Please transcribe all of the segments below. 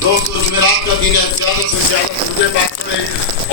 दोस्तों, जुमेरात का दिन है। ज्यादा से ज्यादा सुबह बात करें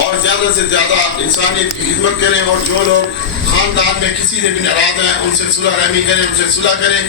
और ज्यादा से ज्यादा इंसानियत की खिदमत करें, और जो लोग खानदान में किसी से भी नाराज हैं उनसे सुलह रहमी करें, उनसे सुलह करें,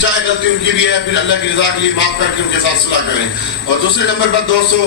चाहे गलती उनकी भी है, फिर अल्लाह की रजा के लिए माफ करके उनके साथ सुलह करें। और दूसरे नंबर पर दोस्तों,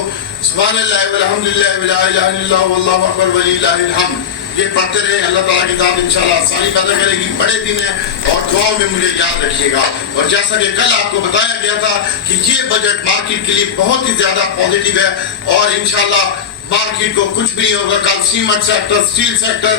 सुभानअल्लाह वल्हम्दुलिल्लाह वला इलाहा इल्लल्लाह वल्लाहु अकबर वलिल्लाहिल हम्द, ये पढ़ते रहे। अल्लाह ताला की दात इंशाल्लाह आसानी पैदा करेगी। बड़े दिन है और दुआओं में मुझे याद रखिएगा। और जैसा कि कल आपको बताया गया था कि ये बजट मार्केट के लिए बहुत ही ज्यादा पॉजिटिव है, और इंशाल्लाह मार्केट को कुछ भी नहीं होगा। कल सीमेंट सेक्टर, स्टील सेक्टर,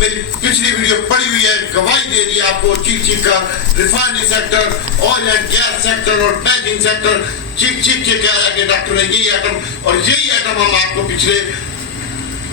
मेरी पिछली वीडियो पड़ी हुई है, गवाही दे रही है आपको चीख चीख कर। Refinery sector, oil and gas sector और बैंकिंग सेक्टर चीख चीख के कह रहा है कि डॉक्टर ने यही आइटम, और यही आइटम हम आपको पिछले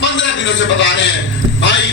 15 दिनों से बता रहे हैं। भाई,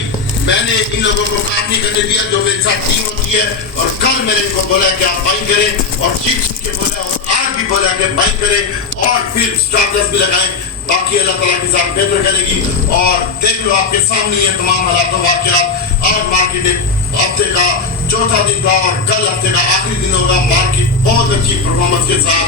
मैंने इन लोगों को काम नहीं करने दिया जो मेरे साथ टीम होती है, और कल मैंने इनको बोला कि आप बाइंग करें, और चीख चीख के बोला, और आज भी बोला कि बाइंग करें, और फिर स्टॉप लॉस भी लगाएं। बाकी अल्लाह ताला की जात बेहतर करेगी। और देख लो, आपके सामने है तमाम हालात वाक़यात। आज मार्केट हफ्ते का चौथा दिन था और कल हफ्ते का आखिरी दिन होगा। मार्केट बहुत अच्छी परफॉर्मेंस के साथ,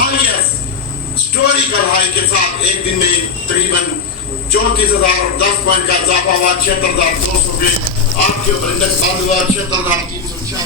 हाईएस्ट हिस्टोरिकल हाई के साथ एक दिन में तकरीबन 34,010 पॉइंट का इजाफा हुआ। 76,200 के आपके ऊपर इंडेक्स बंद हुआ। 76,336 का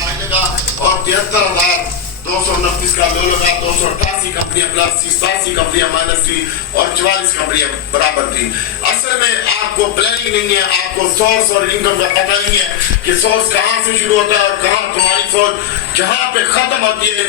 हाई लगा और 73,229 का लो लगा। 288 कंपनियां प्लस थी, 87 कंपनियां माइनस थी, और 44 कंपनियां बराबर थी। असल में आपको प्लानिंग नहीं है, आपको सोर्स और इनकम का पता नहीं है कि सोर्स कहां से शुरू होता है और कहां तुम्हारी सोर्स जहां पे खत्म होती है।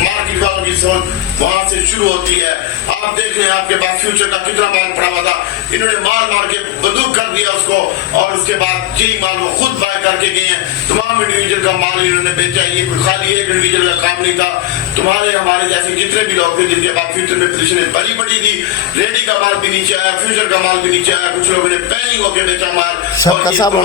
मार्केट वालों की सोच वहां से शुरू होती है। आप देख रहे हैं आपके पास फ्यूचर का कितना माल पड़ा हुआ था, इन्होंने मार के बंदूक कर दिया उसको, और उसके बाद यही माल वो खुद बाय करके गए हैं। तमाम इंडिविजुअल का माल इन्होंने बेचा। ये कोई खाली एक इंडिविजुअल का काम नहीं था। तुम्हारे हमारे जैसे जितने भी लोग थे जिनके पास फ्यूचर में पोजीशन बड़ी बड़ी थी, रेडी का माल भी नीचे आया, फ्यूचर का माल भी नीचे आया। कुछ लोगों ने पैनिंग होकर बेचा माल, और ये तमाम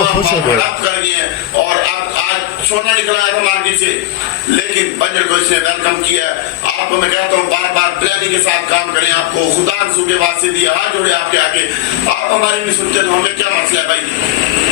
माल खराब कर गए हैं। और अब आज सोना निकल आया था मार्केट से, लेकिन बजट को इसने वेलकम किया। आपको मैं कहता हूँ बार बार प्लानिंग के साथ काम करें। आपको खुदा के वास्ते दिया, हाथ जोड़े आपके आगे। आप हमारी नहीं सुनते तो हमें क्या मसला है भाई?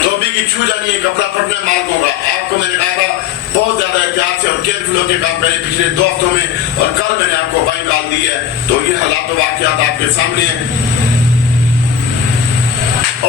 धोबी की छू जानी है, कपड़ा फटना मार्ग होगा। आपको मैंने कहा था बहुत ज्यादा एहतियात से और केयरफुल होकर काम करें पिछले 2 हफ्तों में, और कल मैंने आपको बाइंग डाल दी है। तो ये हालात वाकयात आपके सामने है,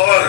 और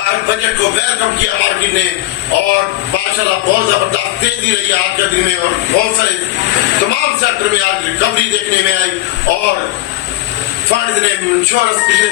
आज बजट को वेलकम किया मार्केट ने, और माशाल्लाह बहुत जबरदस्त तेजी रही आज के दिन में, और बहुत सारे तमाम सेक्टर में आज रिकवरी देखने में आई। और फंड ने इंश्योरेंस पिछले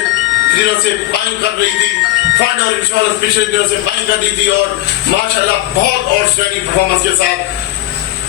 दिनों से बाइंग कर रही थी, फंड और इंश्योरेंस पिछले दिनों से बाइंग कर दी थी, और माशाल्लाह बहुत और श्रेणी परफॉर्मेंस के साथ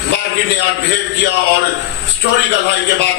मार्केट ने आज बिहेव किया। और हिस्टोरिकल हाई के बाद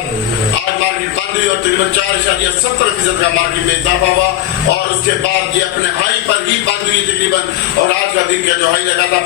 आज मार्केट बंद हुई और तकरीबन 4.70% का मार्केट में इजाफा हुआ, और उसके बाद ये अपने हाई पर ही बंद हुई तकरीबन। और आज का दिन का जो हाई लगा था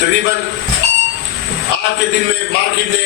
तकरीबन आज के दिन में मार्केट ने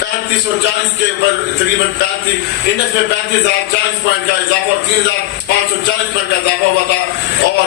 3540 के ऊपर तकरीबन 35 इंडेक्स में 35,040 पॉइंट का इजाफा और 3,540 पॉइंट का इजाफा हुआ था, और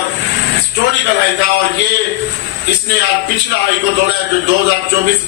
हिस्टोरिकल हाई था। और ये इसने आज पिछला हाई को तोड़ा है जो 2024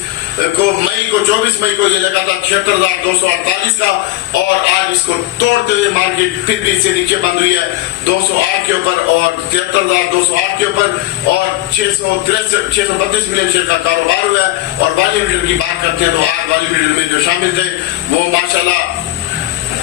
को 24 मई को ये लगा था 76,248 का, और आज इसको तोड़ते हुए मार्केट फिर भी इससे नीचे बंद हुई है 208 के ऊपर और 73,208 के ऊपर, और 632 मिलियन शेयर का कारोबार हुआ है। और वॉल्यूम लीडर की बात करते हैं तो आज वॉल्यूम लीडर में जो शामिल थे वो माशाल्लाह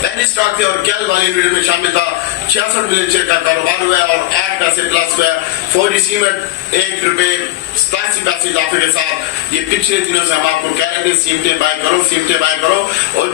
पैनी स्टॉक थे, और कैल वॉल्यूम लीडर में शामिल था। 66 मिलियन शेयर का कारोबार हुआ है, और 8 पैसे प्लस हुआ है। 4G सीमेंट ₹1.87 इजाफे के साथ। ये पिछले दिनों से हम आपको कह रहे थे सीमटें बाय करो, सीमटें बाय करो, और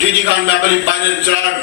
DG Khan maple final chart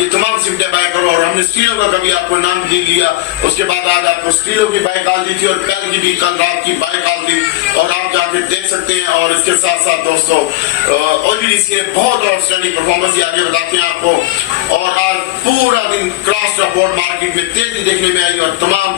ये तमाम सिमटें बाय करो। और हमने स्टीलो का कभी आपको नाम नहीं लिया, उसके बाद आज आपको स्टीलो की बाय कॉल दी थी, और कल की भी कल रात की बाय कॉल दी, और आप जाके देख सकते हैं। और इसके साथ साथ दोस्तों ओजीडीसी ने बहुत आउटस्टैंडिंग परफॉर्मेंस आगे बताते हैं आपको। और आज पूरा दिन क्रॉस बोर्ड मार्केट में तेजी देखने में आई, और तमाम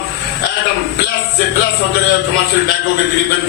एटम प्लस से प्लस होते रहे। कमर्शियल बैंकों के तकरीबन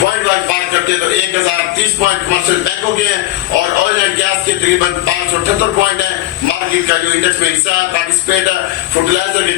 पॉइंट वाइज बात करते हैं तो 1030 पॉइंट कमर्शियल बैंकों के हैं, और ऑयल एंड गैस के तकरीबन 578 पॉइंट है। मार्केट का जो इंडेक्स में हिस्सा है पार्टिसिपेट है फर्टिलाइजर के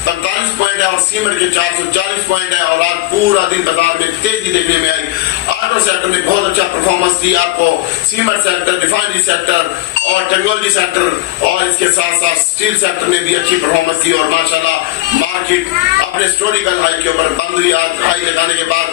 45 पॉइंट है और सीमेंट के 440 पॉइंट है। और आज पूरा दिन बाजार में तेजी देखने में आई। ऑटो सेक्टर ने बहुत अच्छा परफॉर्मेंस दी आपको, सीमेंट सेक्टर, रिफाइनरी सेक्टर और टेक्नोलॉजी सेक्टर और इसके साथ साथ स्टील सेक्टर ने भी अच्छी परफॉर्मेंस दी। और माशाल्लाह मार्केट अपने हिस्टोरिकल हाई के ऊपर बंद हुई। आज हाई लगाने के बाद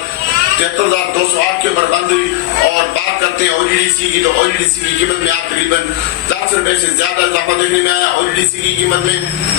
73,208 के ऊपर बंद हुई। और बात करते हैं ओजीडीसी की, तो ओजीडीसी की कीमत में आज तकरीबन 10 रुपए से ज्यादा इजाफा देखने में आया ओजीडीसी की कीमत में।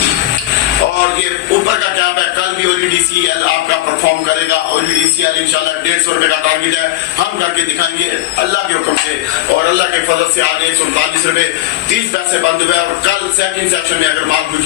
और ये ऊपर का कैप है, कल भी ओजीडीसीएल आपका परफॉर्म करेगा। ओजीडीसीएल इंशाल्लाह 150 रुपए का टारगेट है, हम करके दिखाएंगे अल्लाह के हुक्म से। और अल्लाह के फजल से आज 139 रुपए 30 पैसे बंद हुए। और कल सेकंड सेक्शन में अगर माल कुछ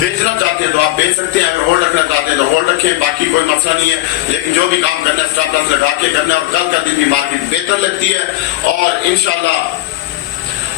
बेचना चाहते हैं तो आप बेच सकते हैं, अगर होल्ड रखना चाहते हैं तो होल्ड रखें, बाकी कोई मसला नहीं है। लेकिन जो भी काम करना है स्टॉप लॉस लगा के करना है। और कल का दिन भी मार्केट बेहतर लगती है और इंशाल्लाह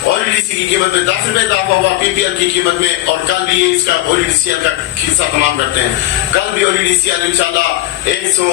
ओजीडीसी की कीमत में 10 रुपए इजाफा हुआ, पीपीएल की कीमत में। और कल भी इसका ओजीडीसीएल का हिस्सा तमाम करते हैं। कल भी ओजीडीसीएल इंशाल्लाह 100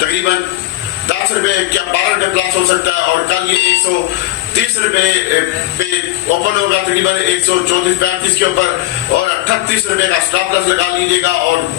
तकरीबन 10 रुपए क्या 12 रुपए प्लस हो सकता है। और कल ये 130 रुपए पे ओपन होगा, तकरीबन 134-35 के ऊपर। और 38 रुपए का स्टॉप लॉस लगा लीजिएगा। और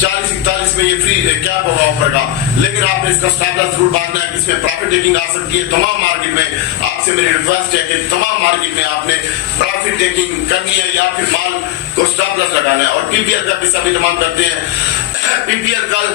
40-41 में ये फ्री क्या होगा ऑफर का। लेकिन आपने इसका स्टॉप लॉस जरूर बांधना है, इसमें प्रॉफिट टेकिंग आ सकती है। तमाम मार्केट में आपसे मेरी रिक्वेस्ट है कि तमाम मार्केट में आपने प्रॉफिट टेकिंग करनी है या फिर माल को स्टॉप लॉस लगाना है। और पीपीएल का भी सभी तमाम करते हैं। पीपीएल कल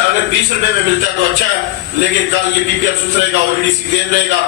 अगर 20 रुपए में मिलता है तो अच्छा है, लेकिन कल ये पीपीएल सुस्त रहेगा, ओजीडीसी तेज रहेगा।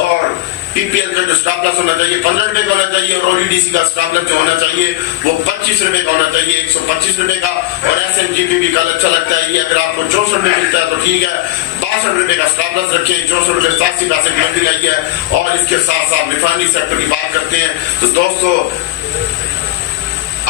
और पीपीएल का जो स्टॉप लॉस होना चाहिए 15 रुपए का होना चाहिए। और ओजीडीसी का स्टॉप लॉस जो होना चाहिए वो 25 रुपए का होना चाहिए, 125 रुपए का। और एसएमजीपी भी कल अच्छा लगता है। ये अगर आपको 64 में मिलता है तो ठीक है, 62 रुपए का स्टॉप लॉस रखें, 64 रुपए 87 पैसे की मंदी आई है। और इसके साथ साथ रिफाइनरी सेक्टर की बात करते हैं तो दोस्तों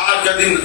आज का दिन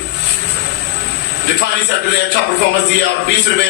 रिफाइनरी सेक्टर ने अच्छा परफॉर्मेंस दिया और 20 रुपए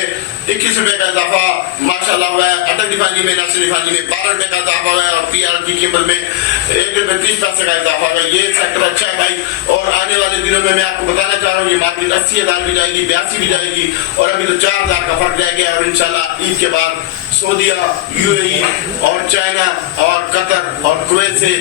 21 रुपए का इजाफा माशाल्लाह हुआ है। अटक रिफाइनरी में, नेशनल रिफाइनरी में 12 रुपए का इजाफा हुआ है। और पीआर की कीमत में 1 रुपए 30 पैसे का इजाफा हुआ है। ये सेक्टर अच्छा है भाई। और आने वाले दिनों में मैं आपको बताना चाह रहा हूँ ये मार्केट 80,000 भी जाएगी, 82 भी जाएगी। और अभी तो 4,000 का फर्क रह गया। और इंशाल्लाह ईद के बाद सऊदीया, यूएई और चाइना और कतर और कुवैत से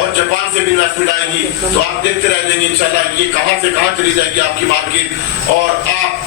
और जापान से भी इन्वेस्टमेंट आएगी। तो आप देखते रह जाएंगे इंशाल्लाह ये कहां से कहां चली जाएगी आपकी मार्केट। और आप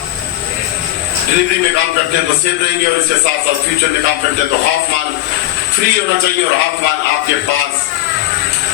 डिलीवरी में काम करते हैं तो सेफ रहेंगे। और इसके साथ साथ फ्यूचर में काम करते हैं तो हाफ माल फ्री होना चाहिए और हाफ माल आपके पास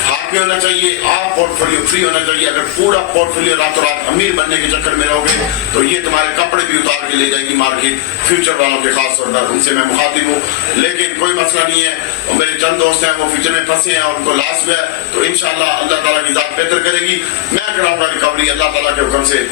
हाथ में होना चाहिए। आप पोर्टफोलियो फ्री होना चाहिए। अगर पूरा पोर्टफोलियो रातों रात अमीर बनने के चक्कर में रहोगे तो ये तुम्हारे कपड़े भी उतार के ले जाएगी मार्केट, फ्यूचर वालों के खास तौर पर। उनसे मैं मुखातिब हूँ, लेकिन कोई मसला नहीं है। और मेरे चंद दोस्त हैं वो फ्यूचर में फंसे हैं और उनको लॉस हुआ है, तो इंशाल्लाह अल्लाह ताला की जात बेहतर करेगी। मैं कराऊंगा रिकवरी अल्लाह ताला के हुक्म से।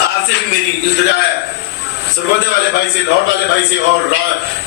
आपसे भी मेरी इल्तिजा है, सरगोदे वाले भाई से, लाहौर वाले भाई से और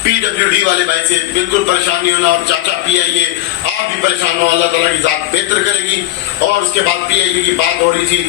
पीडब्ल्यूडी वाले भाई से बिल्कुल परेशान नहीं होना। और चाचा पीआईए आप भी परेशान हो, अल्लाह ताला की जात बेहतर करेगी। और उसके बाद पीआईए की बात हो रही थी,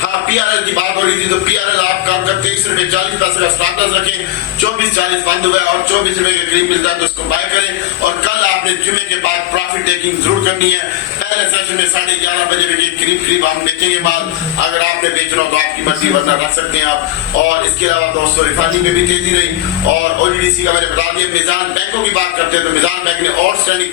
हाँ पीआरएल की बात हो रही थी। तो पीआरएल आप काम करते 23 रुपए 40 पैसे का स्टॉप लॉस रखें, 24.40 बंद हुआ है और 24 रुपए के करीब मिलता है तो उसको बाय करें। और कल आपने जुमे के बाद प्रॉफिट टेकिंग जरूर करनी है। पहले सेशन में 11:30 बजे के करीब हम बेचेंगे माल। अगर आपने बेचना हो तो आपकी मर्जी, वरना रख सकते हैं आप। और इसके अलावा दोस्तों रिफाइनरी में भी तेजी रही। और ओजीडीसी का मैंने बता दिया। मिजान बैंकों की बात करते हैं तो मिजान बैंक ने और स्टैंडिंग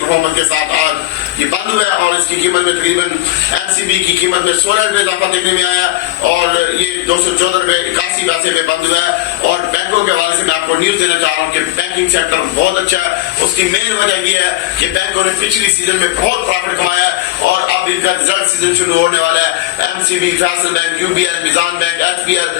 परफॉर्मेंस के साथ आज ये बंद हुआ है। और इसकी कीमत में तकरीबन एमसीबी की कीमत में 16 रुपए इजाफा देखने में आया। और ये 214 रुपए 81 पैसे में बंद हुआ है। और बैंकों के हवाले से मैं आपको न्यूज देना चाह रहा हूँ कि बैंकिंग सेक्टर बहुत अच्छा है। उसकी मेन वजह यह है कि बैंकों ने पिछली सीजन में बहुत प्रॉफिट कमाया है और अब इनका रिजल्ट सीजन शुरू होने वाला है। MCB, Faisal bank, UBL, Meezan bank, HBL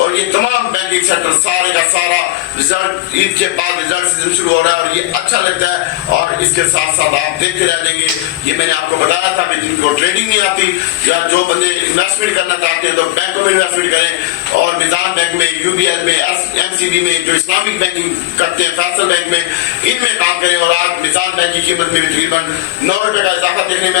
और ये तमाम बैंकिंग सेक्टर सारे का सारा रिजल्ट ईद के बाद रिजल्ट सीजन शुरू हो रहा है और ये अच्छा लगता है। और इसके साथ साथ आप देखते रह जाएंगे। ये मैंने आपको बताया था कि जिनको ट्रेडिंग नहीं आती या जो बंदे इन्वेस्टमेंट करना चाहते हैं तो बैंकों में इन्वेस्टमेंट करें। और मिजान बैंक में, यूबीएल में, एमसीबी में, जो इस्लामिक बैंकिंग करते हैं फैसल बैंक में, इनमें काम करें। और आज मिजान बैंक की कीमत में भी तकरीबन 9 रुपए का इजाफा देखने में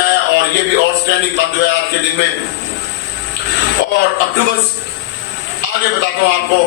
आया और ये भी आउटस्टैंडिंग बंद हुआ आज के दिन में। और अक्टूबर आगे बताता हूँ आपको,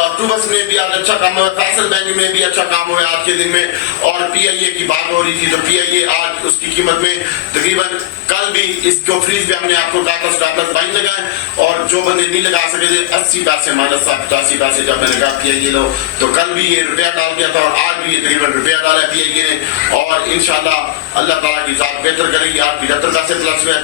अक्टूबर में भी आज अच्छा काम हुआ, फैसल बैंक में भी अच्छा काम हुआ आज के दिन में। और पीआईए की बात हो रही थी तो पीआईए आज उसकी कीमत में तकरीबन कल कल भी इसको फ्रीज पे हमने आपको कहा था स्टॉप लॉस बाइंग लगाएं, और जो बंदे नहीं लगा सके थे 80 पैसे माइनस 85 पैसे जब मैंने कहा पीआईए लो, तो कल भी ये रुपया डाल दिया था और आज भी ये तकरीबन रुपया डाला है पीआईए ने, और इंशाल्लाह अल्लाह ताला की जात बेहतर करेगी। आज 75 पैसे प्लस में,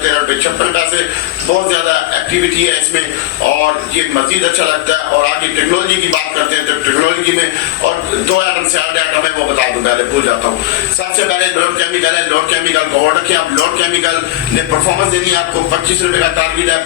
13.56 पैसे, बहुत ज्यादा एक्टिविटी है इसमें और ये मजीद अच्छा लगता है। और आगे टेक्नोलॉजी की बात करते हैं तो टेक्नोलॉजी में और 2 आइटम से 8 आइटम है वो बता दूं, पहले भूल जाता हूँ। सबसे पहले लोड केमिकल है, लोड केमिकल को और रखें आप। लोड केमिकल ने परफॉर्मेंस देनी है आपको, 25 रुपए का टारगेट है,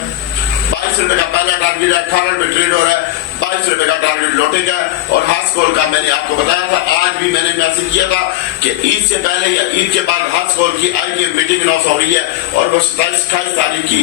22 रुपए का पहला टारगेट है, 18 रुपए ट्रेड हो रहा है, 22 रुपए का टारगेट लौटेगा। और हास्कोल का मैंने आपको बताया था, आज भी मैंने मैसेज किया था कि ईद से पहले या ईद के बाद हास्कोल की आईए मीटिंग अनाउंस हो रही है और वो 27-28 तारीख की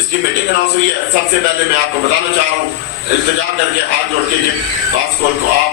इसकी मीटिंग अनाउंस हुई है। सबसे पहले मैं आपको बताना चाह रहा हूँ, इल्तिजा करके हाथ जोड़ के हास्कोल को आप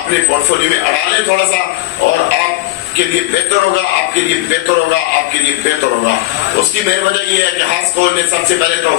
अपने पोर्टफोलियो में अड़ा लें थोड़ा सा, और आपके लिए बेहतर होगा, आपके लिए बेहतर होगा, आपके लिए बेहतर होगा। उसकी मेन वजह यह है कि हास्कोल ने सबसे पहले तो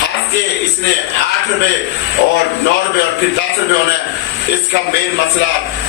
हाथ के इसने 8 रुपए और 9 रुपए और फिर 10 रुपए होना है। इसका मेन मसला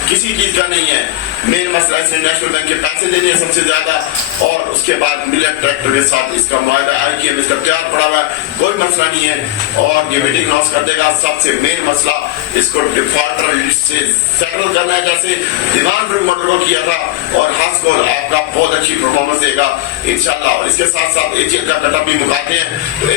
किसी चीज का नहीं है, मेन मसला इसने नेशनल बैंक के पैसे देने हैं सबसे ज्यादा, और उसके बाद मिलेट ट्रैक्टर के साथ इसका मुआहदा IKM इसका तैयार पड़ा हुआ है, कोई मसला नहीं है और ये मीटिंग अनाउंस कर देगा। सबसे मेन मसला इसको डिफॉल्टर लिस्ट से सेटल करना है, जैसे डिमांड मोटर को किया था, और हास्कोल आपका बहुत अच्छी परफॉर्मेंस देगा इंशाल्लाह। और इसके साथ साथ AGL का कटअप भी मुकाते हैं, तो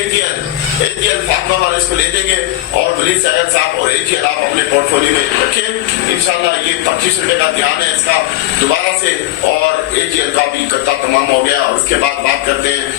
AGL फातमा वाले इसको ले देंगे और वलीद सैयद साहब और AGL आप अपने पोर्टफोलियो में रखें इंशाल्लाह। ये 25 रुपए का ध्यान है इसका दोबारा से, और AGL का भी कट्टा तमाम हो गया। और उसके बाद बात करते हैं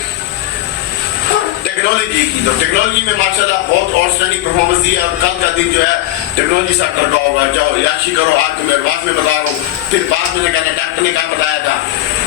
टेक्नोलॉजी की, तो टेक्नोलॉजी में माशाल्लाह बहुत आउटस्टैंडिंग परफॉर्मेंस दी है। और कल का दिन जो है टेक्नोलॉजी सेक्टर का होगा, जाओ याशी करो, आज तुम्हें एडवांस में बता रहा हूँ। फिर बाद में कहना डॉक्टर ने क्या बताया था,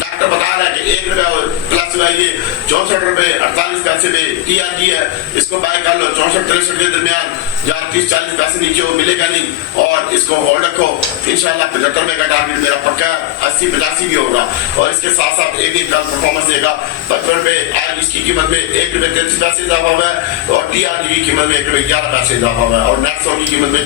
डॉक्टर बता रहा है कि 1 रुपया प्लस हुआ, ये 64 रुपए 48 पैसे में TRG है, इसको बाय कर लो 64-63 के दरमियान, जहाँ 30-40 पैसे नीचे वो मिलेगा नहीं, और इसको होल्ड रखो इंशाल्लाह। 75 रुपए का टारगेट मेरा पक्का, 80-85 भी होगा। और इसके साथ साथ एक दिन का परफॉर्मेंस देगा 55 रुपए, आज इसकी कीमत में 1 रुपए 33 पैसे इजाफा हुआ है, और TRG की कीमत में 1 रुपए 11 पैसे इजाफा हुआ है, और नेक्सो की कीमत में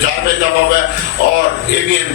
4 रुपए इजाफा हुआ है। और ABN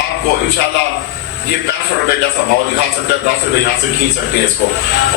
आपको इंशाल्लाह ये 65 रुपए जैसा भाव दिखा सकता है, 10 रुपए यहाँ से खींच सकते हैं इसको।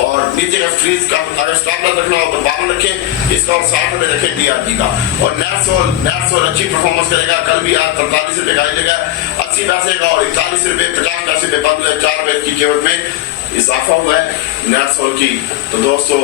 और नीचे का फ्रीज का अगर स्टॉप लॉस रखना हो तो 52 रखें इसका, और 60 रुपए रखें DRG का। और नेटसोल अच्छी परफॉर्मेंस करेगा, कल भी आज 43 रुपए का लेगा 80 पैसे का, और 41 रुपए 50 पैसे पे बंद हुआ, 4 रुपए की कीमत में इजाफा हुआ है नेटसोल की। तो दोस्तों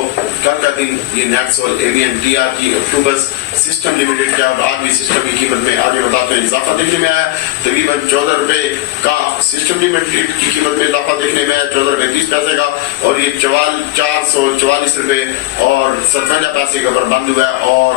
कल का दिन ये नेटसोल ABN TRG अक्टूबर सिस्टम लिमिटेड का, और आज भी सिस्टम की कीमत में आगे बताते हैं इजाफा देखने में आया, तकरीबन 14 रुपए का सिस्टम लिमिटेड की कीमत में इजाफा देखने में आया, 14 रुपए 30 पैसे का, और ये 444 रुपए और 57 पैसे के ऊपर बंद हुआ है। और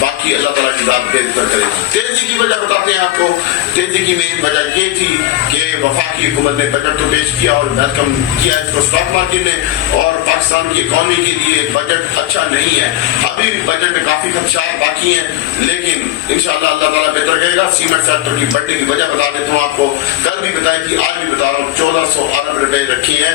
बाकी अल्लाह ताला की जात बेहतर करेगी। तेजी की वजह बताते हैं आपको, तेजी की मेन वजह ये थी कि वफाकी हुकूमत ने बजट तो पेश किया और वेलकम किया इसको स्टॉक मार्केट ने, और पाकिस्तान की इकॉनमी के लिए बजट अच्छा नहीं है, अभी भी बजट में काफी खदशात बाकी हैं, लेकिन इंशाल्लाह अल्लाह ताला बेहतर करेगा। सीमेंट सेक्टर की बढ़ने की वजह बता देता हूँ आपको, कल भी बताई थी, आज भी बता रहा हूँ, 1400 अरब रुपए रखी है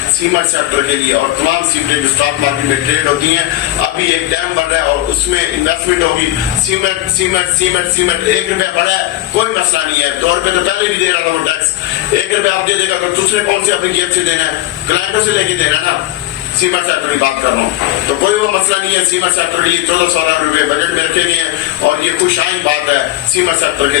सीमेंट सेक्टर के लिए, और तमाम सीमेंट जो स्टॉक मार्केट में ट्रेड होती हैं, अभी एक डैम बन रहा है और उसमें इन्वेस्टमेंट होगी। सीमेंट सीमेंट सीमेंट सीमेंट 1 रुपया बढ़ा है, कोई मसला नहीं है, 2 रुपए तो पहले भी दे रहा था वो टैक्स, 1 रुपया आप दे देगा तो दूसरे कौन से अपनी जेब से देना है, क्लाइंटों से लेके देना है ना। सीमेंट सेक्टर की बात कर रहा हूँ, तो कोई वो मसला नहीं है। सीमेंट सेक्टर के लिए 1400 अरब रुपए बजट में रखे गए हैं, और ये खुशाइन बात है सीमेंट सेक्टर के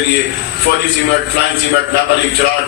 लिए। फौजी cement, flying cement, मैपलिक, Charar,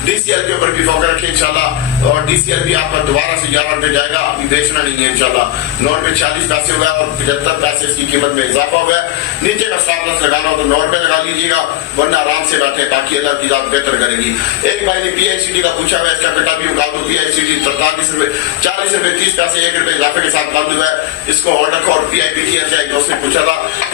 DCL के ऊपर भी फोकस रखें इंशाल्लाह, और DCL भी आपका दोबारा से 11 रुपए जाएगा, अभी बेचना नहीं है इंशाल्लाह। 9 रुपए 40 पैसे हुआ है और 75 पैसे इसकी कीमत में इजाफा हुआ है। नीचे का स्टॉप लॉस लगाना हो तो 9 रुपए लगा लीजिएगा, वरना आराम से बैठे, बाकी अल्लाह की जात बेहतर करेगी। एक भाई ने PICT का पूछा हुआ, इसका बेटा भी उठा दो, PICT 43 रुपए 40 रुपए 30 पैसे 1 रुपए इजाफे के साथ बंद हुआ है, इसको होल्ड रखो। और PIPTL का एक दोस्त ने पूछा था,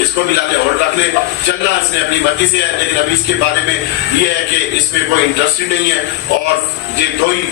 इसको भी लाले होल्ड रख ले, चलना इसने अपनी मर्जी से है, लेकिन अभी इसके बारे में ये है कि इसमें कोई इंटरेस्ट नहीं है, और ये दो ही,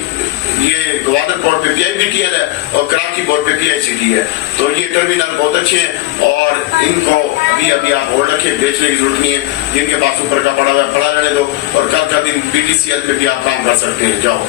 ये ग्वादर बोर्ड पे PIPTL है और कराची बोर्ड पे PICT है, तो ये टर्मिनल बहुत अच्छे हैं, और इनको अभी आप होल्ड रखें, बेचने की जरूरत नहीं है, जिनके पास ऊपर का पड़ा हुआ है पड़ा रहने दो, और कल का दिन BTCL पे भी आप काम कर सकते हैं, जाओ।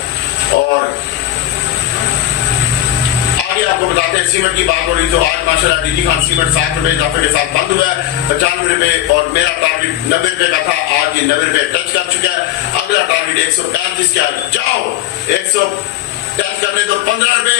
और आपको बताते हैं सीमेंट की बात हो रही, तो आज माशाल्लाह DG खान सीमेंट 7 रुपए इजाफे के साथ बंद हुआ है 95 रुपए, और मेरा टारगेट 90 रुपए का था, आज ये 90 रुपए टच कर चुका है। अगला टारगेट 135 का, जाओ 100 टच करने तो 15 रुपए,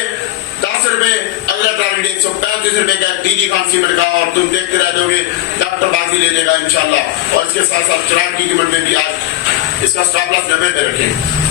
10 रुपए, अगला टारगेट 135 रुपए का डीजी खान सीमेंट का, और तुम देखते रह जाओगे, डॉक्टर बाजी ले लेगा इंशाल्लाह। और इसके साथ साथ चिराग की कीमत में भी आज इसका स्टॉप लॉस 90 पे रखें,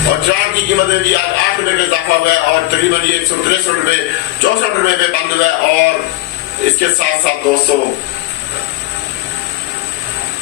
और चिराग की कीमत में भी आज 8 रुपए का इजाफा हुआ है, और तकरीबन ये 163 रुपए 64 रुपए पे बंद हुआ है। और इसके साथ साथ दोस्तों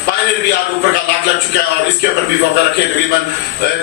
पायनियर भी आज ऊपर का लाख लग चुका है, और इसके ऊपर भी फोकस रखें, तकरीबन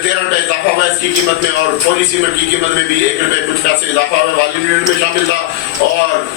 13 रुपए इजाफा हुआ है इसकी कीमत में, और पॉली सीमेंट की कीमत में भी 1 रुपए कुछ पैसे इजाफा हुआ है, वॉल्यूम यूनिट में शामिल था, और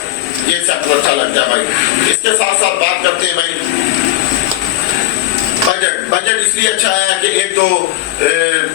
ये सब अच्छा लगता है भाई। इसके साथ साथ बात करते हैं भाई बजट इसलिए अच्छा है कि एक तो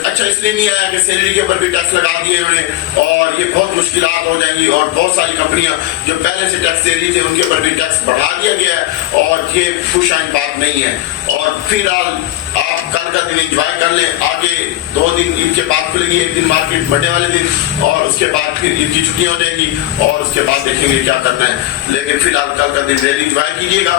अच्छा इसलिए नहीं आया कि सैलरी के ऊपर भी टैक्स लगा दिए इन्होंने, और ये बहुत मुश्किलात हो जाएंगी, और बहुत सारी कंपनियां जो पहले से टैक्स दे रही थी उनके ऊपर भी टैक्स बढ़ा दिया गया है, और ये खुशाइन बात नहीं है। और फिलहाल आप कल का दिन एंजॉय कर लें, आगे 2 दिन ईद के बाद खुलेगी, एक दिन मार्केट बर्थडे वाले दिन, और उसके बाद फिर ईद की छुट्टियां हो जाएंगी, और उसके बाद देखेंगे क्या करना है। लेकिन फिलहाल कल का दिन रेली एंजॉय कीजिएगा,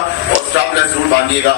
और स्टॉप लॉस जरूर बांधिएगा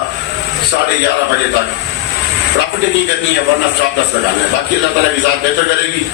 11:30 बजे तक। प्रॉफिट नहीं करनी है, वरना स्टॉप लॉस लगाना है, बाकी अल्लाह ताला की ज़ात बेहतर करेगी।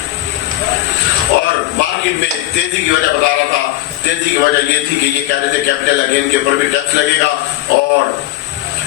और मार्केट में तेजी की वजह बता रहा था, तेजी की वजह ये थी कि ये कह रहे थे कैपिटल गेन के ऊपर भी टैक्स लगेगा, और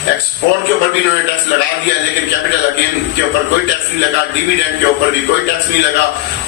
एक्सपोर्ट के ऊपर भी इन्होंने टैक्स लगा दिया, लेकिन कैपिटल गेन के ऊपर कोई टैक्स नहीं लगा, डिविडेंड के ऊपर भी कोई टैक्स नहीं लगा,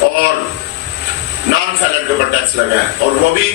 और नॉन सैलड के ऊपर टैक्स लगा है, और वो भी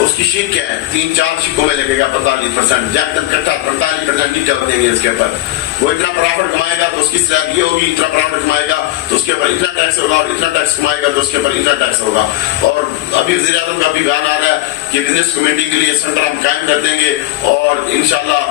उसकी शीट क्या है, 3-4 शिकों में लगेगा 45%, जब तक इकट्ठा 45% नहीं टप देंगे इसके ऊपर। वो इतना प्रॉफिट कमाएगा तो उसकी स्लैब ये होगी, इतना प्रॉफिट कमाएगा तो उसके ऊपर इतना टैक्स होगा, और इतना टैक्स कमाएगा तो उसके ऊपर इतना टैक्स होगा। और अभी वज़ीर आज़म का भी बयान आ रहा है कि बिजनेस कम्युनिटी के लिए सेंटर हम कायम कर देंगे, और इंशाल्लाह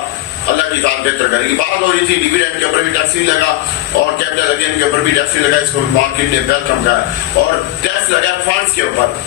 अल्लाह की ज़ात बेहतर करेगी। बात हो रही थी डिविडेंड के ऊपर भी टैक्स नहीं लगा, और कैपिटल गेन के ऊपर भी टैक्स नहीं लगा, इसको मार्केट ने वेलकम किया, और टैक्स लगा फंड्स के ऊपर,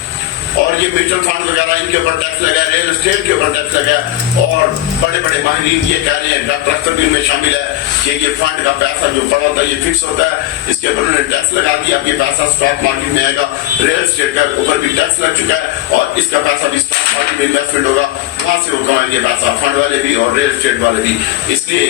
और ये म्यूचुअल फंड वगैरह इनके ऊपर टैक्स लगा है, रियल एस्टेट के ऊपर टैक्स लगा है, और बड़े बड़े माहिरीन ये कह रहे हैं, डॉक्टर अख्तर भी इनमें शामिल है, कि ये फंड का पैसा जो पड़ा होता है ये फिक्स होता है, इसके ऊपर उन्होंने टैक्स लगा दिया, अब ये पैसा स्टॉक मार्केट में आएगा, रियल एस्टेट के ऊपर भी टैक्स लग चुका है, और इसका पैसा भी स्टॉक मार्केट में इन्वेस्टमेंट होगा, वहां से वो कमाएंगे पैसा, फंड वाले भी और रियल एस्टेट वाले भी। इसलिए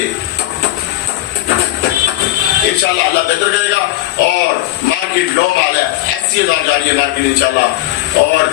इंशाल्लाह अल्लाह बेहतर करेगा, और मार्केट लो माल है, 80,000 जा रही है मार्केट इंशाल्लाह। और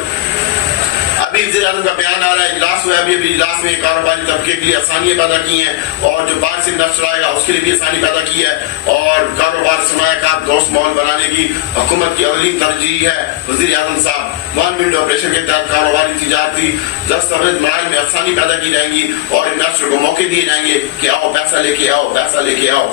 अभी वज़ीर आज़म का बयान आ रहा है, इजलास हुआ, अभी इजलास में कारोबारी तबके के लिए आसानियां पैदा की हैं, और जो बाहर से इन्वेस्टर आएगा उसके लिए भी आसानी पैदा की है, और कारोबार सरमायाकार दोस्त माहौल बनाने की हुकूमत की अवली तरजीह है। वज़ीर आज़म साहब 1 विंडो ऑपरेशन के तहत कारोबारी तिजारती दस्तावेज मराहल में आसानी पैदा की जाएंगी, और इन्वेस्टर को मौके दिए जाएंगे कि आओ पैसा लेके आओ, पैसा लेके आओ,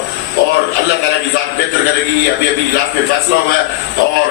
और अल्लाह ताला की ज़ात बेहतर करेगी। अभी इजलास में फैसला हुआ है, और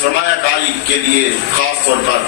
सरमायाकारी के लिए खास तौर पर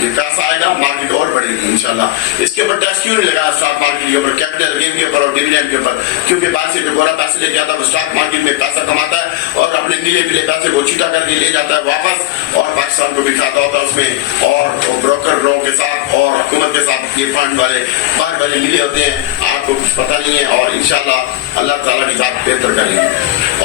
ये पैसा आएगा, मार्केट और बढ़ेगी इंशाल्लाह। इसके ऊपर टैक्स क्यों नहीं लगा स्टॉक मार्केट के ऊपर, कैपिटल गेन के ऊपर और डिविडेंड के ऊपर, क्योंकि बाहर से जो गोरा पैसे लेके आता है वो स्टॉक मार्केट में पैसा कमाता है, और अपने नीले पीले पैसे को छीटा करके ले जाता है वापस, और पाकिस्तान को भी फायदा होता है उसमें, और ब्रोकर लोगों के साथ और हुकूमत के साथ ये फंड वाले बाहर वाले मिले होते हैं, आपको कुछ पता नहीं है, और इंशाल्लाह अल्लाह ताला की ज़ात बेहतर करेगी।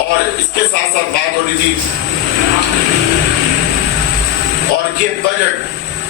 और इसके साथ साथ बात हो रही थी, और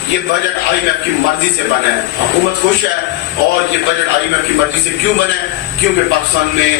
ये बजट IMF की मर्जी से बना है, हुकूमत खुश है, और ये बजट IMF की मर्जी से क्यों बना है, क्योंकि पाकिस्तान में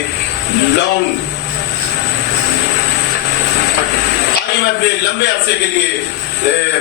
IMF ने लंबे अरसे के लिए,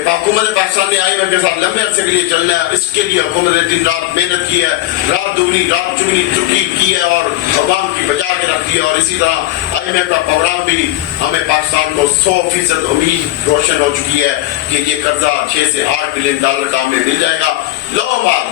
हुकूमत पाकिस्तान ने IMF के साथ लंबे अरसे के लिए चलना है, इसके लिए हुकूमत ने दिन रात मेहनत की है, रात दुगनी रात चुगनी चुकी की है, और अवाम की बचा के रखी है। और इसी तरह IMF का प्रोग्राम भी हमें पाकिस्तान को 100% उम्मीद रोशन हो चुकी है कि ये कर्जा 6 से 8 बिलियन डॉलर का हमें मिल जाएगा, लो माल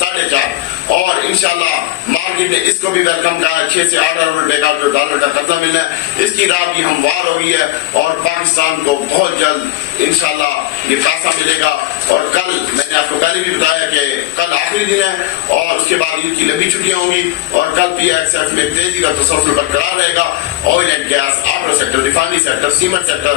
4.5, और इंशाल्लाह मार्केट ने इसको भी वेलकम कहा है। 6 से 8 अरब रुपए का जो डॉलर का कर्जा मिलना है, इसकी राह भी हमवार हो गई है, और पाकिस्तान को बहुत जल्द इंशाल्लाह ये पैसा मिलेगा। और कल मैंने आपको पहले भी बताया कि कल आखिरी दिन है, और उसके बाद ईद की लंबी छुट्टियां होंगी, और कल PXF में तेजी का तसल्सल बरकरार रहेगा। Oil and gas, auto sector, refinery sector, cement sector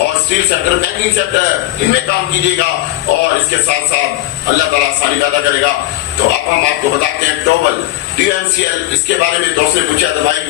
और स्टील सेक्टर, बैंकिंग सेक्टर, इनमें काम कीजिएगा, और इसके साथ साथ अल्लाह ताला आसानी पैदा करेगा। तो अब हम आपको बताते हैं टोबल DMCL, इसके बारे में दोस्त ने पूछा था भाई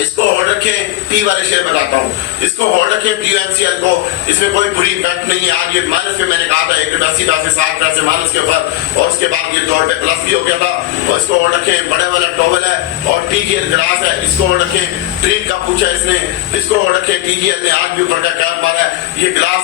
इसको ऑर्डर रखें। पी वाले शेयर बताता हूँ, इसको होल्ड रखें PUMCL को, इसमें कोई बुरी इफेक्ट नहीं है। आज ये माइनस पे मैंने कहा था 1.80 पैसे 60 पैसे माइनस के ऊपर, और उसके बाद ये 2 रुपए प्लस भी हो गया था। और इसको होल्ड रखें। बड़े वाला टॉवल है और TGL ग्लास है, इसको होल्ड रखें। ट्रीट का पूछा इसने, इसको होल्ड रखें। TGL ने आज भी ऊपर का कैप मारा है। ये ग्लास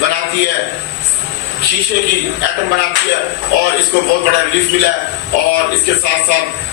बनाती है, शीशे की एटम बनाती है, और इसको बहुत बड़ा रिलीफ मिला है। और इसके साथ साथ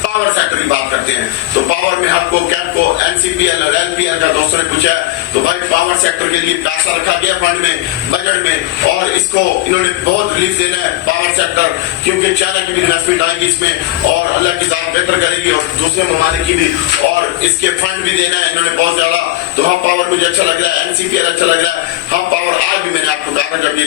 पावर सेक्टर की बात करते हैं, तो पावर में आपको कैपको NCPL और LPL का दोस्तों ने पूछा है, तो भाई पावर सेक्टर के लिए पैसा रखा गया फंड में, बजट में, और इसको इन्होंने बहुत रिलीफ देना है पावर सेक्टर, क्योंकि चाइना की भी इन्वेस्टमेंट आएगी इसमें और अल्लाह की जात बेहतर करेगी, और दूसरे ममालिक की भी, और इसके फंड भी देना है इन्होंने बहुत ज्यादा। तो हाँ पावर मुझे अच्छा लग रहा है, NCPL अच्छा लग रहा है। हाँ पावर आज भी मैंने आपको कहा जब ये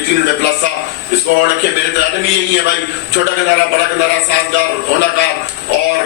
3 रुपए प्लस था, इसको और रखे। मेरे तो आइटम यही है भाई, छोटा गंदारा, बड़ा गंदारा, साजगार, होंडा कार और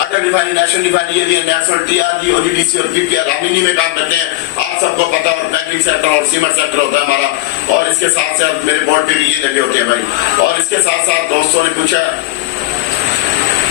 Attock refinery, national refinery, national TRG, OGDC और PPL, हम इन्हीं में काम करते हैं, आप सबको पता। और बैंकिंग सेक्टर और सीमेंट सेक्टर होता है हमारा, और इसके साथ साथ मेरे बोर्ड पे भी ये लगे होते हैं भाई। और इसके साथ साथ दोस्तों ने पूछा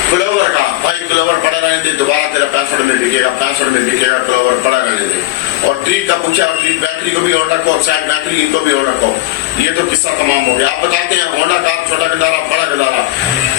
क्लोवर का, भाई क्लोवर पड़ा रहने दे, दोबारा तेरा 65 में बिकेगा, 65 में बिकेगा, क्लोवर पड़ा रहने दे। और ट्रीट का पूछा, और ट्रीट बैटरी को भी और रखो, और साइड बैटरी इनको भी और रखो। ये तो किस्सा तमाम हो गया। आप बताते हैं होंडा कार, छोटा गंदारा, बड़ा गंदारा।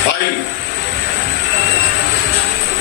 भाई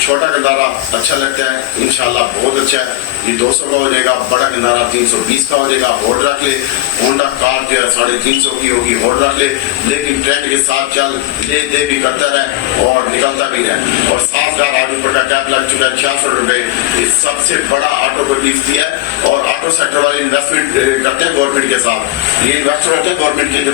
छोटा गंदारा अच्छा लगता है, इंशाल्लाह बहुत अच्छा है। ये 200 का हो जाएगा, बड़ा गंदारा 320 का हो जाएगा, होल्ड रख ले। होंडा कार जो है 350 की होगी, होल्ड रख ले, लेकिन ट्रेंड के साथ चल, ले दे भी करता रहे और निकलता भी रहे। और 7,000 आज ऊपर का कैप लग चुका है, 66 रुपए। इस सबसे बड़ा ऑटो को रिलीफ दिया है, और ऑटो सेक्टर वाले इन्वेस्टमेंट करते हैं गवर्नमेंट के साथ। ये इन्वेस्टर होते हैं गवर्नमेंट के, जो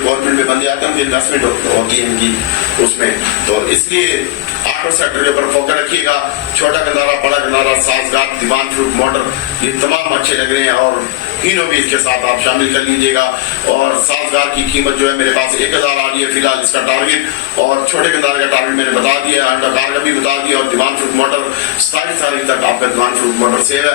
गवर्नमेंट में बंदे आते हैं, इन्वेस्टमेंट होती है इनकी उसमें। तो इसलिए ऑटो सेक्टर के ऊपर फोकस रखिएगा। छोटा गंदारा, बड़ा गंदारा, साजगार, दीवान फ्रूट, मोटर, ये तमाम अच्छे लग रहे हैं, और तीनों भी इसके साथ आप शामिल कर लीजिएगा। और साजगार की कीमत जो है मेरे पास 1000 आ रही है फिलहाल इसका टारगेट, और छोटे गंदारे का टारगेट मैंने बता दिया, अंडा कार का भी बता दिया। और दीवान फ्रूट मोटर 27 तारीख तक आपका दीवान फ्रूट मोटर सेव है,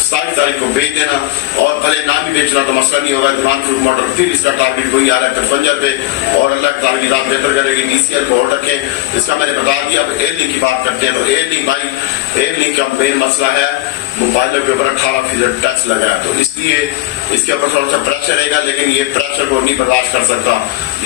27 तारीख को बेच देना, और भले ना भी बेचना तो मसला नहीं होगा। दीवान फ्रूट मोटर फिर इसका टारगेट वही आ रहा है 55 पे, और अल्लाह ताला की जात बेहतर करेगी। DCL को होल्ड रखें, इसका मैंने बता दिया। अब एयरलिंक की बात करते हैं, तो एयरलिंक भाई, एयरलिंक का मेन मसला है मोबाइलों के ऊपर 18% टैक्स लगा है, तो इसलिए इसके ऊपर थोड़ा सा प्रेशर रहेगा, लेकिन ये प्रेशर को नहीं बर्दाश्त कर सकता।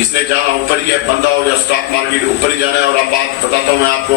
इसने जाना ऊपर ही है, बंदा हो या स्टॉक मार्केट ऊपर ही जाना है। और अब बात बताता हूँ मैं आपको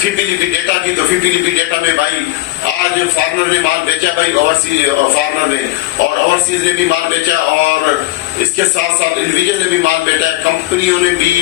FIPLP डेटा की, तो FIPLP डेटा में भाई आज फॉरनर ने माल बेचा भाई, ओवरसीज फॉरनर ने, और ओवरसीज ने भी माल बेचा, और इसके साथ साथ इंडिविजुअल ने भी माल बेचा है, कंपनियों ने भी,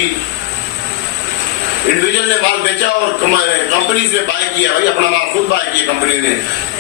इंडिविजुअल ने माल बेचा और कंपनीज ने बाय किया भाई, अपना माल खुद बाय किया कंपनी ने।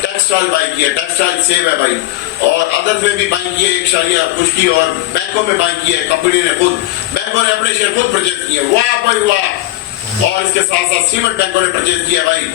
टेक्सटाइल बाय किया, टेक्सटाइल सेव है भाई, और अदर्स में भी बाय किए, एक शारिया कुछ की, और बैंकों में बाय किए कंपनी ने खुद, बैंकों ने अपने शेयर खुद परचेज किए, वाह भाई वाह। और इसके साथ साथ सीमेंट बैंकों ने परचेज किया भाई,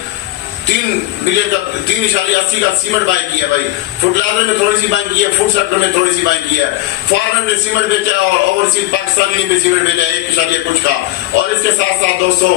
3 बिलियन का 3.80 का सीमेंट बाय किया भाई। फुटलाजर में थोड़ी सी बाय की है, फूड सेक्टर में थोड़ी सी बाय किया है। फॉरेन ने सीमेंट बेचा, और ओवरसीज पाकिस्तानी ने भी सीमेंट बेचा 1.80 कुछ का। और इसके साथ साथ दोस्तों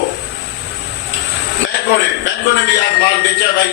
बैंकों ने भी आज माल बेचा भाई,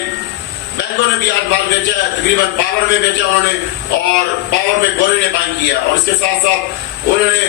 बैंकों ने भी आज माल बेचा है, तकरीबन पावर में बेचा उन्होंने, और पावर में गोरे ने बाय किया। और इसके साथ साथ उन्होंने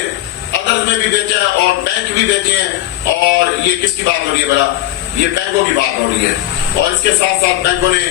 अदर्स में भी बेचा है, और बैंक भी बेचे हैं। और ये किसकी बात हो रही है बड़ा, ये बैंकों की बात हो रही है। और इसके साथ साथ बैंकों ने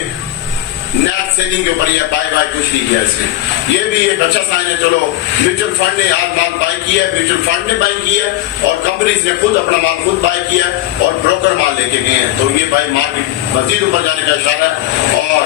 नेट सेलिंग के ऊपर बाय कुछ नहीं किया इसने, ये भी एक अच्छा साइन है। चलो म्यूचुअल फंड ने आज माल बाय किया है, म्यूचुअल फंड ने बाय किया है, और कंपनीज ने खुद अपना माल खुद बाय किया है, और ब्रोकर माल लेके गए हैं। तो ये भाई मार्केट मजीद ऊपर जाने का इशारा है। और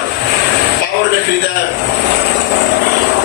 पावर ने खरीदा है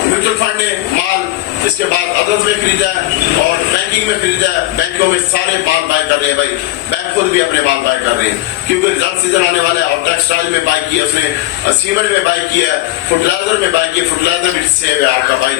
म्यूचुअल फंड ने माल, इसके बाद अदर्स में खरीदा है, और बैंकिंग में खरीदा है। बैंकों में सारे माल बाय कर रहे हैं भाई, बैंक खुद भी अपने माल बाय कर रहे हैं, क्योंकि रिजल्ट सीजन आने वाला है। और टेक्सटाइल में बाय किया उसने, सीमेंट में बाय किया, फर्टिलाइजर में बाय किया, फर्टिलाइजर भी सेव है आपका भाई।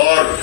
और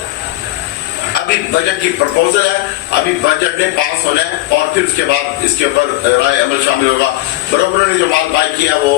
अभी बजट की प्रपोजल है, अभी बजट ने पास होना है, और फिर उसके बाद इसके ऊपर राय अमल शामिल होगा। ब्रोकरों ने जो माल बाय किया वो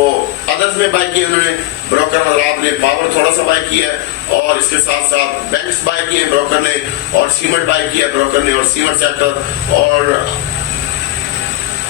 अदर्स में बाय किया उन्होंने, ब्रोकर हजरात ने पावर थोड़ा सा बाय किया है, और इसके साथ साथ बैंक्स बाय किए ब्रोकर ने, और सीमेंट बाय किया ब्रोकर ने, और सीमेंट सेक्टर और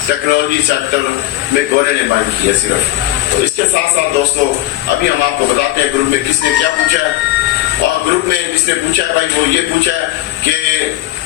टेक्नोलॉजी सेक्टर में गोरे ने बाय किया सिर्फ। तो इसके साथ साथ दोस्तों अभी हम आपको बताते हैं ग्रुप में किसने क्या पूछा है। और ग्रुप में जिसने पूछा है भाई वो ये पूछा है कि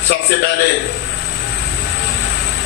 सबसे पहले,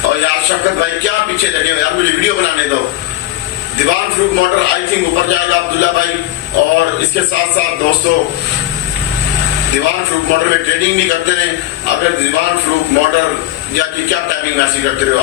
और यार शफकत भाई क्या पीछे लगे हो यार, मुझे वीडियो बनाने दो। दीवान फरूक मोटर आई थिंक ऊपर जाएगा अब्दुल्ला भाई। और इसके साथ साथ दोस्तों दीवान फरूक मोटर में ट्रेडिंग भी करते रहे। अगर दीवान फरूक मोटर या कि क्या टाइमिंग मैसेज करते रहे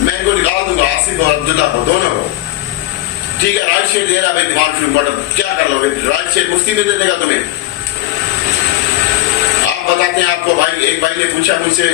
मैं इनको निकाल दूंगा, आसिफ और अब्दुल्ला को, दोनों को, ठीक है। राइट शेयर दे रहा भाई दीवान फरूक मोटर, क्या कर लोगे? राइट शेयर मुफ्ती में दे देगा तुम्हें। आप बताते हैं आपको भाई, एक भाई ने पूछा मुझसे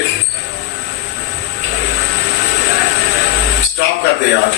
स्टॉप करते यार,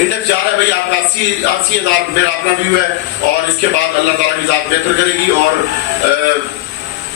इंडेक्स जा रहा है भाई आपका 80,000 मेरा अपना व्यू है। और इसके बाद अल्लाह ताला की जात बेहतर करेगी। और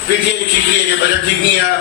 पीटीआई ठीक नहीं है कि बजट ठीक नहीं है,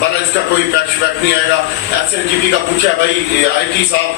बड़ा इसका कोई पैच नहीं आएगा। SNGP का पूछा भाई IT साहब,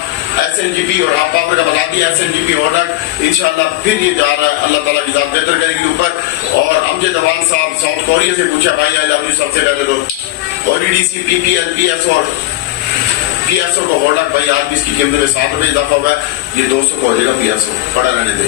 SNGP और आप पावर का बता दिया, SNGP ऑर्डर इंशाल्लाह फिर ये जा रहा है, अल्लाह ताला की जात बेहतर करेगी ऊपर। और अमजद अवान साहब साउथ कोरिया से पूछा भाई आई लव यू। सबसे पहले तो ODDC PPL PS और PSO को होल्ड भाई आज भी इसकी कीमत में 7 रुपए इजाफा हुआ है, ये 200 को हो जाएगा। PSO पड़ा रहने दे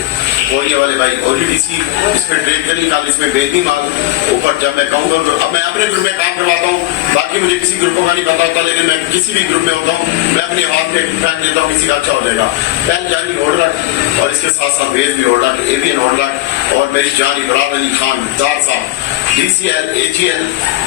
कोरिया वाले भाई। ODDC इसमें ट्रेड करनी, कल इसमें बेचनी माल ऊपर। जब मैं कहूँगा अब मैं अपने ग्रुप में काम करवाता हूँ, बाकी मुझे किसी ग्रुपों का नहीं पता होता, लेकिन मैं किसी भी ग्रुप में होता हूँ, मैं अपनी आवाज में फैन देता हूँ, किसी का अच्छा हो जाएगा। फैन जानी होल्ड रख और इसके साथ साथ वेज भी होल्ड रख, एवियन होल्ड रख। और मेरी जान इमरान अली खान दार साहब DCL AGL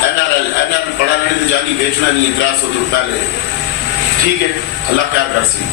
NRL पड़ा रहने दे, जानी बेचना नहीं है 300 रुपये पहले, ठीक है। अल्लाह क्या कर सी।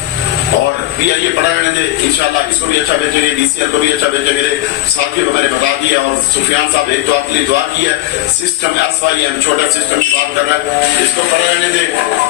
और PIA पड़ा रहने दे, इंशाल्लाह इसको भी अच्छा बेचेंगे, DCL को भी अच्छा बेचेंगे। साथियों को मैंने बता दिया। और सुफियान साहब एक तो आपके लिए दुआ की है, सिस्टम SYM छोटा सिस्टम की बात कर रहा है, इसको पड़ा रहने दे।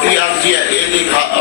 PRG है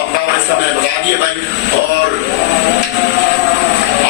अपना इसका मैंने बता दिया भाई। और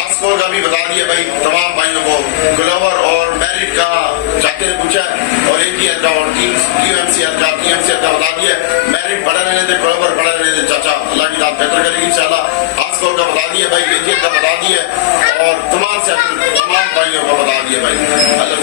आसकोर का भी बता दिया भाई तमाम भाइयों को। ग्लोवर और मैरिट का जाते ने पूछा और ATL का और QMCL का बता दिया। मैरिट पड़ा रहने दे, ग्लोवर पड़ा रहने दे चाचा, अल्लाह की बात बेहतर करेगी इंशाल्लाह। आसकोर का बता दिया भाई, ATL का बता दिया और तमाम भाइयों को बता दिया भाई।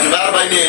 जुबैर भाई ने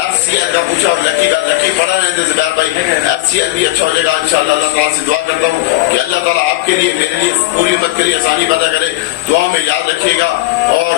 FCL का पूछा और लकी पड़ा रहने दे जुबैर भाई, FCL भी अच्छा हो जाएगा इंशाल्लाह। अल्लाह ताला से दुआ करता हूँ कि अल्लाह ताला आपके लिए, मेरे लिए, पूरी उम्मत के लिए आसानी पैदा करे। दुआ में याद रखिएगा। और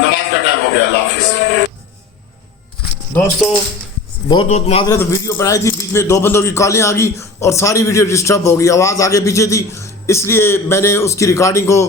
नमाज का टाइम हो गया, अल्लाह हाफिज़। दोस्तों बहुत बहुत माजरत, वीडियो बनाई थी, बीच में 2 बंदों की कॉलें आ गई और सारी वीडियो डिस्टर्ब हो गई, आवाज़ आगे पीछे थी, इसलिए मैंने उसकी रिकॉर्डिंग को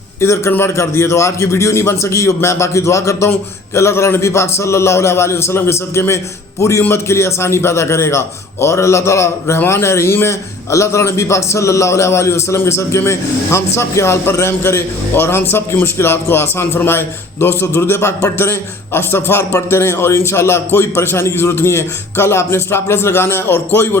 इधर कन्वर्ट कर दिया, तो आज की वीडियो नहीं बन सकी। मैं बाकी दुआ करता हूँ कि अल्लाह ताला नबी पाक सल्लल्लाहु अलैहि वसल्लम के सदक़े में पूरी उम्मत के लिए आसानी पैदा करेगा। और अल्लाह ताला रहमान है, रहीम है। अल्लाह ताला नबी पाक सल्लल्लाहु अलैहि वसल्लम के सदक़े में हम सब के हाल पर रहम करे और हम सब की मुश्किलात को आसान फरमाए। दोस्तों दुरूद पाक पढ़ते रहें, इस्तिग़फ़ार पढ़ते रहें और इंशाअल्लाह कोई परेशानी की ज़रूरत नहीं है। कल आपने स्टॉप लॉस लगाना है और कोई वो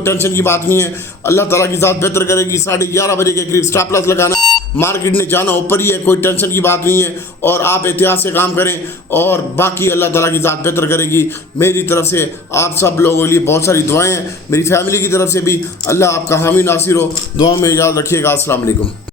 टेंशन की बात नहीं है, अल्लाह ताला की ज़ात बेहतर करेगी। 11:30 बजे के करीब स्टॉप लॉस लगाना है, मार्केट ने जाना ऊपर ही है, कोई टेंशन की बात नहीं है। और आप एहतियात से काम करें और बाकी अल्लाह ताला की ज़ात बेहतर करेगी। मेरी तरफ से आप सब लोगों के लिए बहुत सारी दुआएं हैं, मेरी फैमिली की तरफ से भी। अल्लाह आपका हामी नासिर हो, दुआ में याद रखिएगा। अस्सलाम वालेकुम।